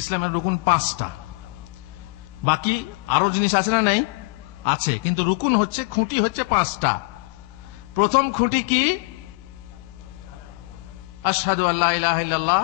ইসলামের রুকুন 5টা। বাকি আরো জিনিস আছে না? নেই, আছে, কিন্তু রুকুন হচ্ছে, খুঁটি হচ্ছে 5টা। প্রথম খুঁটি কি? আশহাদু আল্লা ইলাহা ইল্লাল্লাহ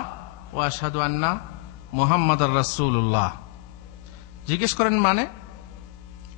ওয়া আশহাদু আন্না মুহাম্মাদুর রাসূলুল্লাহ। জিজ্ঞেস করেন মানে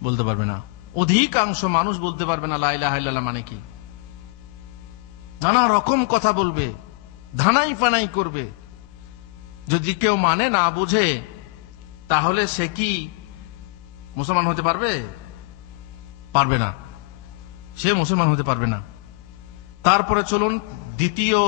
বলতে পারবে না, অধিকাংশ মানুষ বলতে পারবে না লা ইলাহা ইল্লাল্লাহ মানে কি। নানা রকম কথা বলবে, ধানাই পানাই করবে। যদি কেউ মানে না বুঝে, তাহলে সে কি মুসলমান হতে পারবে? পারবে না, সে মুসলমান হতে পারবে না। তারপরে চলুন দ্বিতীয়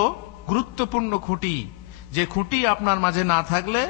গুরুত্বপূর্ণ খুঁটি, যে খুঁটি আপনার মাঝে না থাকলে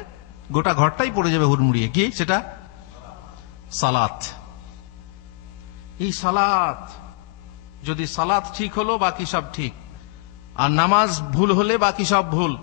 গোটা ঘরটাই পড়ে যাবে হুড়মুড়িয়ে। কি সেটা? সালাত। এই সালাত, যদি সালাত ঠিক হলো বাকি সব ঠিক, আর নামাজ ভুল হলে বাকি সব ভুল।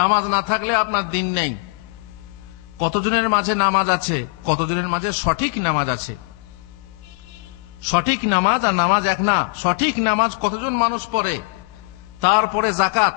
নামাজ না থাকলে আপনার দিন নেই। কতজনের মাঝে নামাজ আছে, কতজনের মাঝে সঠিক নামাজ আছে? সঠিক নামাজ আর নামাজ এক না। সঠিক নামাজ কতজন মানুষ পড়ে? তারপরে জাকাত,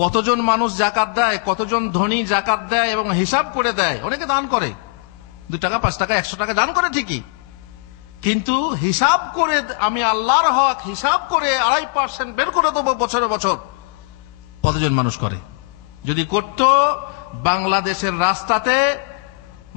কতজন মানুষ জাকাত দেয়, কতজন ধনী জাকাত দেয় এবং হিসাব করে দেয়। অনেকে দান করে, 2 টাকা 5 টাকা 100 টাকা দান করে ঠিকই, কিন্তু হিসাব করে, আমি আল্লাহর হক হিসাব করে 2.5% বের করে দেবো বছরে বছর, কতজন মানুষ করে? যদি করত, বাংলাদেশের রাস্তাতে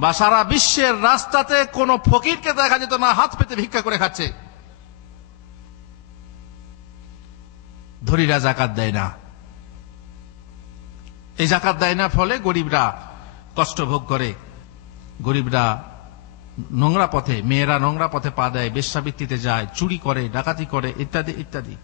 বা সারা বিশ্বের রাস্তাতে কোন ফকিরকে দেখা যেত না হাত পেতে ভিক্ষা করে খাচ্ছে। ধনীরা জাকাত দেয় না। এই জাকাত দেয় না ফলে গরিবরা কষ্ট ভোগ করে, গরিবরা নোংরা পথে, মেয়েরা নোংরা পথে পা দেয়, বেশ্যাবৃত্তিতে যায়, চুরি করে, ডাকাতি করে, ইত্যাদি ইত্যাদি।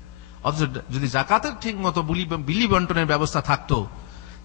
অথচ যদি জাকাতের ঠিক মতো বিলি বন্টনের ব্যবস্থা থাকতো,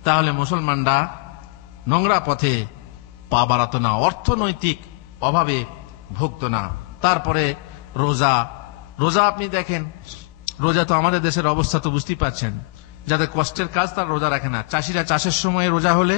তাহলে মুসলমানরা নোংরা পথে পা বাড়াতো না, অর্থনৈতিক অভাবে ভুগত না। তারপরে রোজা, রোজা আপনি দেখেন, রোজা তো আমাদের দেশের অবস্থা তো বুঝতেই পাচ্ছেন, যাদের কষ্টের কাজ তারা রোজা রাখে না। চাষিরা চাষের সময় রোজা হলে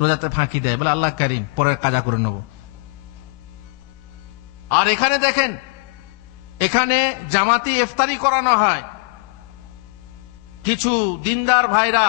রোজাতে ফাঁকি দেয়, বলে আল্লাহ কারিম পরের কাজা করে নেব। আর এখানে দেখেন, এখানে জামাতি ইফতারি করানো হয়, কিছু দিনদার ভাইরা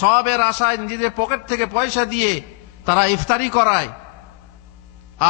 সবের আশায় নিজেদের পকেট থেকে পয়সা দিয়ে তারা ইফতারি করায়,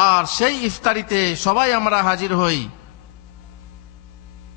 আর সেই ইফতারিতে সবাই আমরা হাজির হই,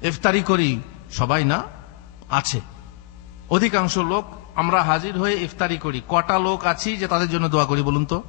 ইফতারি করি। সবাই না, আছে অধিকাংশ লোক আমরা হাজির হয়ে ইফতারি করি। কটা লোক আছি যে তাদের জন্য দোয়া করি বলুন তো?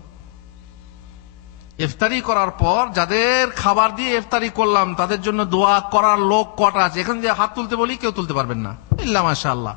ইফতারি করার পর যাদের খাবার দিয়ে ইফতারি করলাম তাদের জন্য দোয়া করার লোক কটা আছে? এখানে যে হাত তুলতে বলি কেউ তুলতে পারবেন না, ইল্লা মাশাআল্লাহ,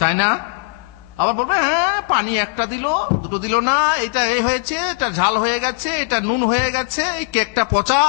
তাই না? আবার বলবে হ্যাঁ পানি একটা দিল, দুটো দিল না, এটা এই হয়েছে, এটা ঝাল হয়ে গেছে, এটা নুন হয়ে গেছে, এই কেকটা পচা,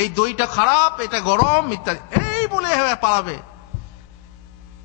এই দইটা খারাপ, এটা গরম, ইত্যাদি এই বলে পালাবে,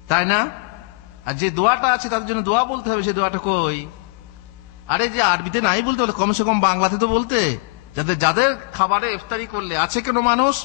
তাই না? আর যে দোয়াটা আছে তাদের জন্য দোয়া বলতে হবে, সেই দোয়াটা কই? আরে যে আরবিতে নাই বলতে বলে কমসে কম বাংলাতে তো বলতে, যাদের খাবারে ইফতারি করলে আছে কেন মানুষ?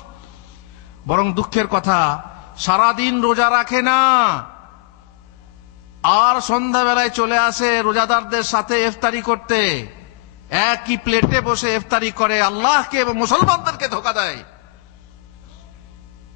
বরং দুঃখের কথা, সারাদিন রোজা রাখে না, আর সন্ধ্যাবেলায় চলে আসে রোজাদারদের সাথে ইফতারি করতে, একই প্লেটে বসে ইফতারি করে, আল্লাহকে এবং মুসলমানদেরকে ধোঁকা দেয়।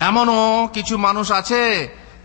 এমনও কিছু মানুষ আছে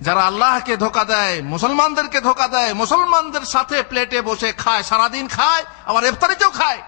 যারা আল্লাহকে ধোঁকা দেয়, মুসলমানদেরকে ধোঁকা দেয়, মুসলমানদের সাথে প্লেটে বসে খায়, সারাদিন খায়, আবার ইফতারিতেও খায়।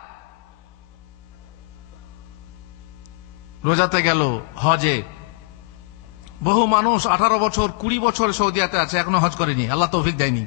রোজাতে গেল, হজে, বহু মানুষ 18 বছর 20 বছর সৌদিয়াতে আছে, এখনো হজ করেনি, আল্লাহ তৌফিক দেয়নি।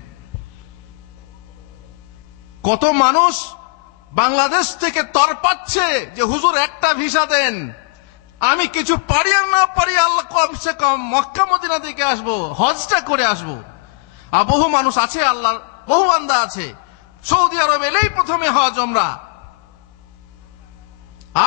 কত মানুষ বাংলাদেশ থেকে তরপাচ্ছে যে হুজুর একটা ভিসা দেন, আমি কিছু পারি আর না পারি আল্লাহ কমসে কম মক্কা মদিনা থেকে আসবো, হজটা করে আসবো। আর বহু মানুষ আছে, আল্লাহর বহু বান্দা আছে সৌদি আরব এলেই প্রথমে হজ ওমরা,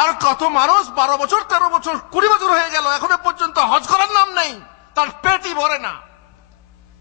আর কত মানুষ 12 বছর 13 বছর 20 বছর হয়ে গেল এখনো পর্যন্ত হজ করার নাম নেই, তার পেটই ভরে না,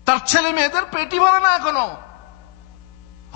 তার ছেলে মেয়েদের পেটই ভরে না, এখনো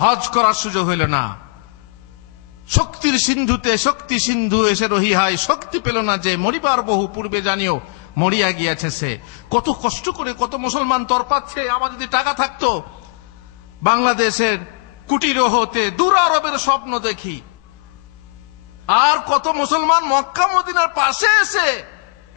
হজ করার সুযোগ হইল না। শক্তির সিন্ধুতে শক্তি সিন্ধু এসে রহিহায়, শক্তি পেল না যে মরিবার বহু পূর্বে জানিও মরিয়া গিয়াছে সে। কত কষ্ট করে কত মুসলমান তরপাচ্ছে। আমার যদি টাকা থাকতো বাংলাদেশের কুটির হতে দূর আরবের স্বপ্ন দেখি। আর কত মুসলমান মক্কা মদিনার পাশে এসে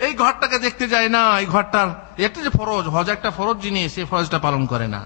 এই ঘরটাকে দেখতে যায় না, এই ঘরটার একটা যে ফরজ, হজ একটা ফরজ জিনিস, এই ফরজটা পালন করে না।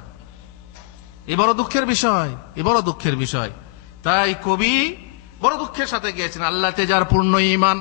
এ বড় দুঃখের বিষয়, এ বড় দুঃখের বিষয়। তাই কবি বড় দুঃখের সাথে গিয়েছেন, আল্লাহতে যার পূর্ণ ঈমান,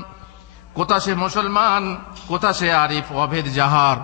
কোথা সে মুসলমান, কোথা সে আরিফ অভেদ যাহার,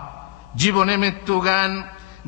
জীবনে মৃত্যু জ্ঞান,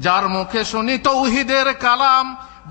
যার মুখে শুনি তৌহিদের কালাম,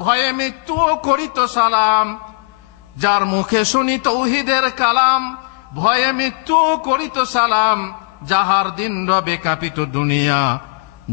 ভয়ে মৃত্যু করিত সালাম। যার মুখে শুনি তৌহিদের কালাম, ভয়ে মৃত্যু করিত সালাম, যাহার দিন রবে কাঁপিত দুনিয়া,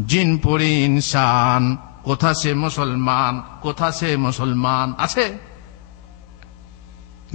জিন পরি ইনসান। কোথা সে মুসলমান, কোথা সে মুসলমান? আছে?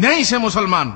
নেই সে মুসলমান।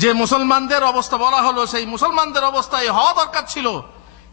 যে মুসলমানদের অবস্থা বলা হলো, সেই মুসলমানদের অবস্থায় হওয়া দরকার ছিল,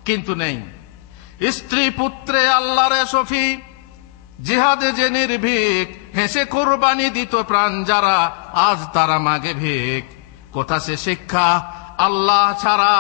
কিন্তু নেই। স্ত্রী পুত্রে আল্লাহরে সফি, জিহাদে যে নির্ভীক, হেসে কোরবানি দিত প্রাণ যারা, আজ তারা মাগে ভিক। কোথা সে শিক্ষা আল্লাহ ছাড়া,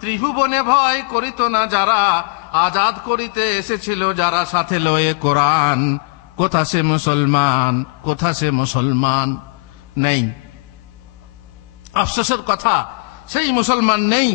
ত্রিভুবনে ভয় করিত না যারা, আজাদ করিতে এসেছিল যারা সাথে লয়ে কোরআন। কোথা সে মুসলমান, কোথা সে মুসলমান? নেই। আফসোসের কথা, সেই মুসলমান নেই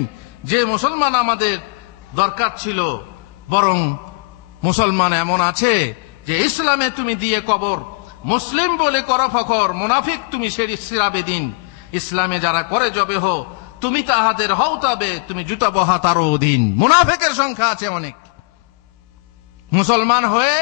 যে মুসলমান আমাদের দরকার ছিল। বরং মুসলমান এমন আছে যে ইসলামে তুমি দিয়ে কবর, মুসলিম বলে করো ফখর, মুনাফিক তুমি সিরাবে দিন। ইসলামে যারা করে জবে হো, তুমি তাহাদের হও তবে, তুমি জুতা বহা তারও অধীন। মুনাফিকের সংখ্যা আছে অনেক। মুসলমান হয়ে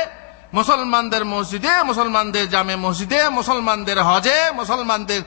মুসলমানদের মসজিদে, মুসলমানদের জামে মসজিদে, মুসলমানদের হজে, মুসলমানদের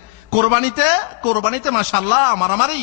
কোরবানিতে মাশাআল্লাহ মারামারি,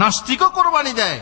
নাস্তিকও কোরবানি দেয়,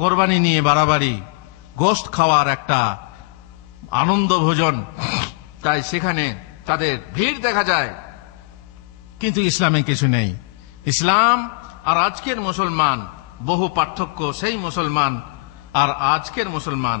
কোরবানি নিয়ে বাড়াবাড়ি, গোশত খাওয়ার একটা আনন্দ ভোজন, তাই সেখানে তাদের ভিড় দেখা যায়। কিন্তু ইসলামে কিছু নেই। ইসলাম আর আজকের মুসলমান বহু পার্থক্য। সেই মুসলমান আর আজকের মুসলমান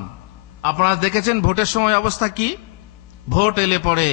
আপনারা দেখেছেন ভোটের সময় অবস্থা কি? ভোট এলে পরে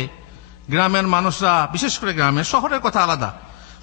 গ্রামের মানুষরা, বিশেষ করে গ্রামের, শহরের কথা আলাদা,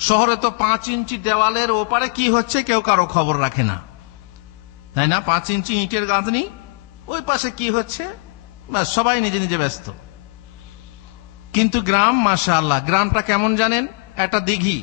শহরে তো 5 ইঞ্চি দেওয়ালের ওপারে কি হচ্ছে কেউ কারো খবর রাখে না, তাই না? 5 ইঞ্চি ইটের গাঁথনি, ওই পাশে কি হচ্ছে ব্যাস সবাই নিজে নিজে ব্যস্ত। কিন্তু গ্রাম, মাশাআল্লাহ, গ্রামটা কেমন জানেন? একটা দিঘি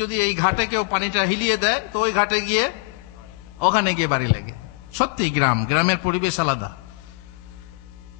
যদি এই ঘাটে কেউ পানিটা হিলিয়ে দেয় তো ওই ঘাটে গিয়ে ওখানে গিয়ে বাড়ি লাগে। সত্যি গ্রামের পরিবেশ আলাদা।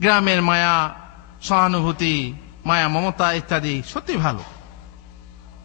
গ্রামের মায়া, সহানুভূতি, মায়া, মমতা ইত্যাদি সত্যি ভালো।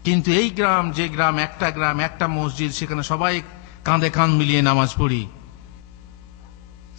কিন্তু এই গ্রাম, যে গ্রাম, একটা মসজিদ, সেখানে সবাই কাঁধে কাঁধ মিলিয়ে নামাজ পড়ি,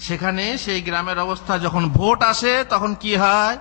সেখানে সেই গ্রামের অবস্থা যখন ভোট আসে তখন কি হয়?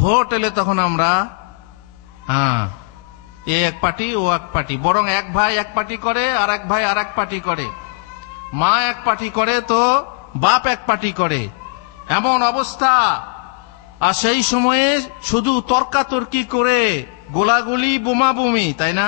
ভোট এলে তখন আমরা এ এক পার্টি ও এক পার্টি, বরং এক ভাই এক পার্টি করে আর এক ভাই আর এক পার্টি করে, মা এক পার্টি করে তো বাপ এক পার্টি করে, এমন অবস্থা। আর সেই সময়ে শুধু তর্কাতর্কি করে, গোলাগুলি, বোমাবুমি, তাই না?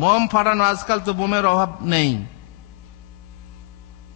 বোম ফাটানো, আজকাল তো বোমের অভাব নেই।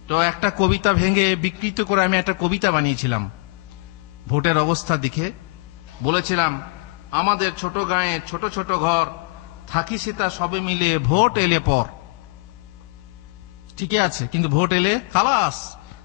তো একটা কবিতা ভেঙে বিকৃত করে আমি একটা কবিতা বানিয়েছিলাম ভোটের অবস্থা দেখে। বলেছিলাম, আমাদের ছোট গাঁয়ে ছোট ছোট ঘর, থাকি সেটা সবে মিলে ভোট এলে পর। ঠিকই আছে, কিন্তু ভোট এলে খালাস,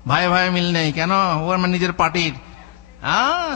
ভাই ভাই মিল নেই। কেন? ও আমার নিজের পার্টির।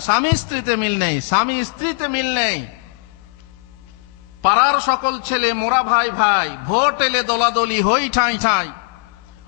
স্বামী স্ত্রীতে মিল নেই, স্বামী স্ত্রীতে মিল নেই। পাড়ার সকল ছেলে মোরা ভাই ভাই, ভোট এলে দলাদলি হই ঠাঁই ঠাঁই।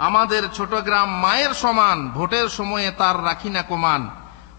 আমাদের ছোট গ্রাম মায়ের সমান, ভোটের সময়ে তার রাখি না কমান।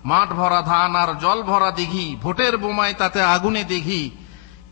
মাঠ ভরা ধান আর জল ভরা দিঘি, ভোটের বোমায় তাতে আগুনে দিঘি।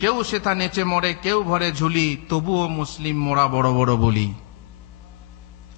কেউ সেটা নেচে মরে, কেউ ভরে ঝুলি, তবুও মুসলিম মোরা বড় বড় বলি।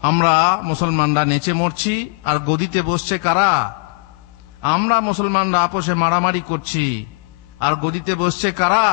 আমরা মুসলমানরা নেচে মরছি আর গদিতে বসছে কারা? আমরা মুসলমানরা আপোষে মারামারি করছি আর গদিতে বসছে কারা?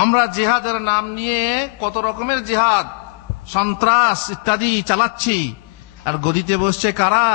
আমরা জিহাদের নাম নিয়ে কত রকমের জিহাদ, সন্ত্রাস ইত্যাদি চালাচ্ছি আর গদিতে বসছে কারা?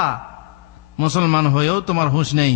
মুসলমান হয়েও তোমার হুঁশ নেই।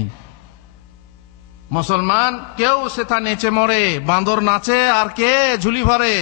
মুসলমান কেউ সেটা নেচে মরে, বান্দর নাচে আর কে ঝুলি ভরে?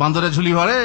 বান্দরে ঝুলি ভরে?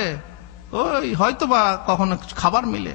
ওই হয়তো বা কখনো খাবার মিলে,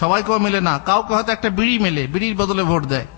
সবাইকেও মিলে না, কাউকে হয়তো একটা বিড়ি মেলে, বিড়ির বদলে ভোট দেয়,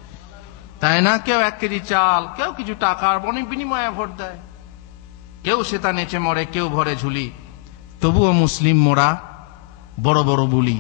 তাই না? কেউ 1 কেজি চাল, কেউ কিছু টাকার বিনিময়ে ভোট দেয়। কেউ সেটা নেচে মরে, কেউ ভরে ঝুলি, তবুও মুসলিম মোরা বড় বড় বলি।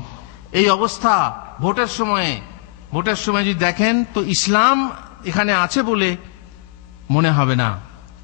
এই অবস্থা ভোটের সময়ে যদি দেখেন তো ইসলাম এখানে আছে বলে মনে হবে না।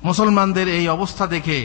মুসলমানদের এই অবস্থা দেখে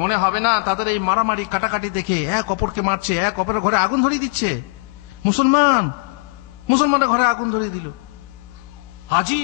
মনে হবে না, তাদের এই মারামারি কাটাকাটি দেখে, এক অপরকে মারছে, এক অপরের ঘরে আগুন ধরিয়ে দিচ্ছে। মুসলমানের ঘরে আগুন ধরিয়ে দিল। হাজি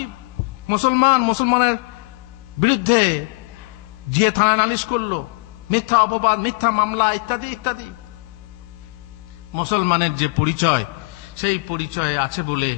মুসলমানের বিরুদ্ধে যে থানা নালিশ করলো, মিথ্যা অপবাদ, মিথ্যা মামলা ইত্যাদি ইত্যাদি। মুসলমানের যে পরিচয়, সেই পরিচয় আছে বলে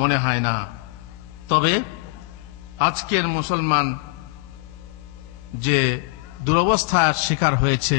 মনে হয় না। তবে আজকের মুসলমান যে দুরবস্থার শিকার হয়েছে,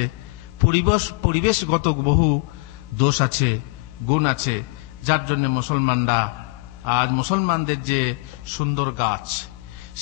পরিবেশগত বহু দোষ আছে, গুণ আছে, যার জন্য মুসলমানদের যে সুন্দর গাছ,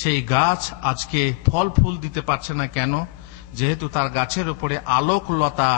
সেই গাছ আজকে ফল ফুল দিতে পারছে না। কেন? যেহেতু তার গাছের উপরে আলোকলতা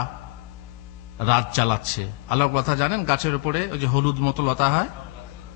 রাজ চালাচ্ছে। আলোকলতা জানেন? গাছের উপরে ওই যে হলুদ মতো লতা হয়,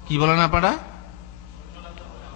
কি বলেন আপনারা?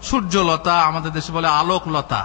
সূর্যলতা, আমাদের দেশে বলে আলোকলতা।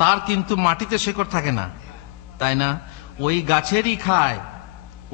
তার কিন্তু মাটিতে শেকড় থাকে না, তাই না? ওই গাছেরই খায়,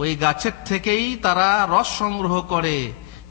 ওই গাছের থেকেই তারা রস সংগ্রহ করে,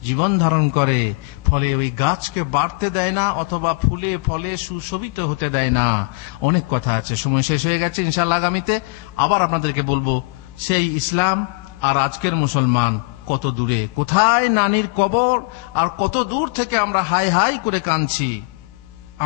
জীবন ধারণ করে। ফলে ওই গাছকে বাড়তে দেয় না, অথবা ফুলে ফলে সুশোভিত হতে দেয় না। অনেক কথা আছে, সময় শেষ হয়ে গেছে। ইনশাআল্লাহ আগামীতে আবার আপনাদেরকে বলবো সেই ইসলাম আর আজকের মুসলমান কত দূরে, কোথায় নানির কবর, আর কত দূর থেকে আমরা হাই হাই করে কাঁদছি।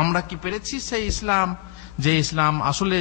আমরা কি পেরেছি সেই ইসলাম, যে ইসলাম আসলে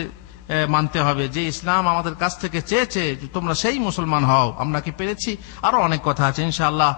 মানতে হবে, যে ইসলাম আমাদের কাছ থেকে চেয়েছে তোমরা সেই মুসলমান হও, আমরা কি পেরেছি? আরো অনেক কথা আছে, ইনশাআল্লাহ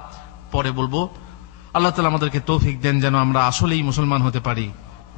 পরে বলবো। আল্লাহ তাআলা আমাদেরকে তৌফিক দেন যেন আমরা আসলেই মুসলমান হতে পারি,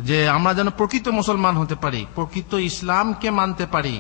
যে আমরা যেন প্রকৃত মুসলমান হতে পারি, প্রকৃত ইসলামকে মানতে পারি।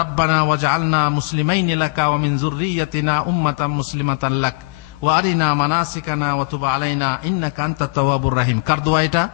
রব্বানা ওয়াজআলনা মুসলিমাইন লাকা ওয়া মিন যুররিয়াতিনা উম্মাতাম মুসলিমাতান লাক ওয়া আরিনা মানাসিকানা ওয়া তুব আলাইনা ইন্নাকা আনতাত তাওয়াবুর রহিম। কার দোয়া এটা?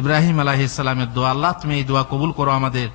ইব্রাহিম আলাইহিস সালামের দোয়া। আল্লাহ তুমি এই দোয়া কবুল করো আমাদের।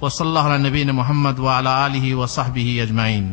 ওয়া সাল্লাল্লাহু আলা নবিয়িনা মুহাম্মদ ওয়া আলা আলিহি ওয়া সাহবিহি আজমাইন।